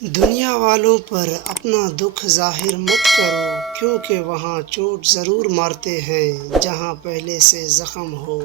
دنیا والوں پر اپنا دکھ ظاہر مت کرو، کیونکہ وہاں چوٹ ضرور مارتے ہیں جہاں پہلے سے زخم ہو۔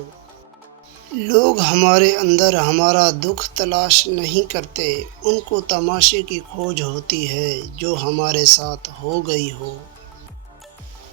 لوگ ہمارے اندر ہمارا دکھ تلاش نہیں کرتے، ان کو تماشے کی کھوج ہوتی ہے جو ہمارے ساتھ ہو گئی ہو۔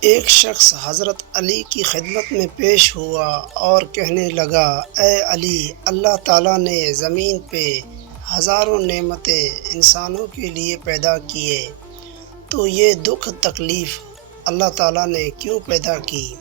ایک شخص حضرت علی کی خدمت میں پیش ہوا اور کہنے لگا، اے علی، اللہ تعالیٰ نے زمین پہ ہزاروں نعمتیں انسانوں کے لیے پیدا کیے، تو یہ دکھ تکلیف اللہ تعالیٰ نے کیوں پیدا کی؟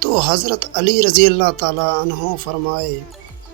تو حضرت علی رضی اللہ تعالیٰ عنہ فرمائے،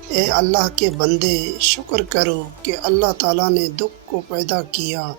اے اللہ کے بندے، شکر کرو کہ اللہ تعالیٰ نے دکھ کو پیدا کیا۔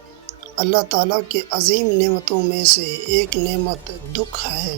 اللہ تعالیٰ کے عظیم نعمتوں میں سے ایک نعمت دکھ ہے۔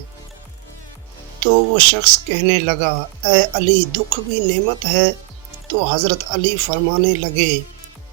تو وہ شخص کہنے لگا، اے علی، دکھ بھی نعمت ہے؟ تو حضرت علی فرمانے لگے،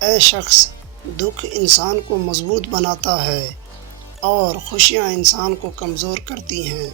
اے شخص، دکھ انسان کو مضبوط بناتا ہے اور خوشیاں انسان کو کمزور کرتی ہیں۔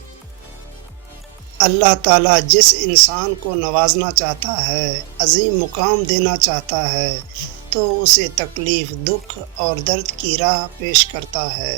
اللہ تعالیٰ جس انسان کو نوازنا چاہتا ہے، عظیم مقام دینا چاہتا ہے، تو اسے تکلیف، دکھ اور درد کی راہ پیش کرتا ہے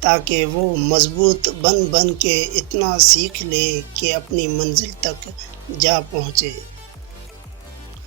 تاکہ وہ مضبوط بن کے اتنا سیکھ لے کہ اپنی منزل تک جا پہنچے۔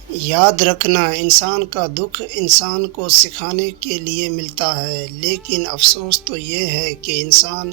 یاد رکھنا، انسان کا دکھ انسان کو سکھانے کے لیے ملتا ہے، لیکن افسوس تو یہ ہے کہ انسان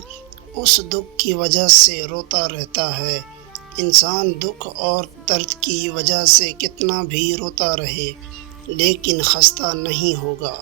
اس دکھ کی وجہ سے روتا رہتا ہے۔ انسان دکھ اور درد کی وجہ سے کتنا بھی روتا رہے لیکن خستہ نہیں ہوگا،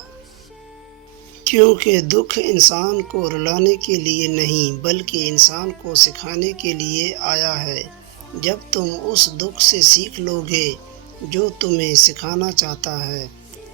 کیونکہ دکھ انسان کو رلانے کے لیے نہیں بلکہ انسان کو سکھانے کے لیے آیا ہے۔ جب تم اس دکھ سے سیکھ لو گے جو تمہیں سکھانا چاہتا ہے،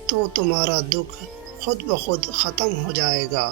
تو تمہارا دکھ خود بخود ختم ہو جائے گا۔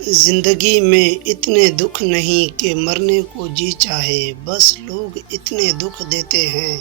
زندگی میں اتنے دکھ نہیں کہ مرنے کو جی چاہے، بس لوگ اتنے دکھ دیتے ہیں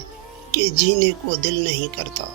کہ جینے کو دل نہیں کرتا۔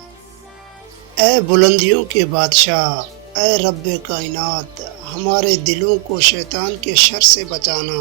اے بلندیوں کے بادشاہ، اے رب کائنات، ہمارے دلوں کو شیطان کے شر سے بچانا،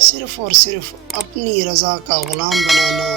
صرف اور صرف اپنی رضا کا غلام بنانا۔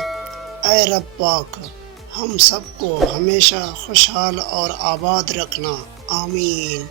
اے رب پاک، ہم سب کو ہمیشہ خوشحال اور آباد رکھنا، آمین۔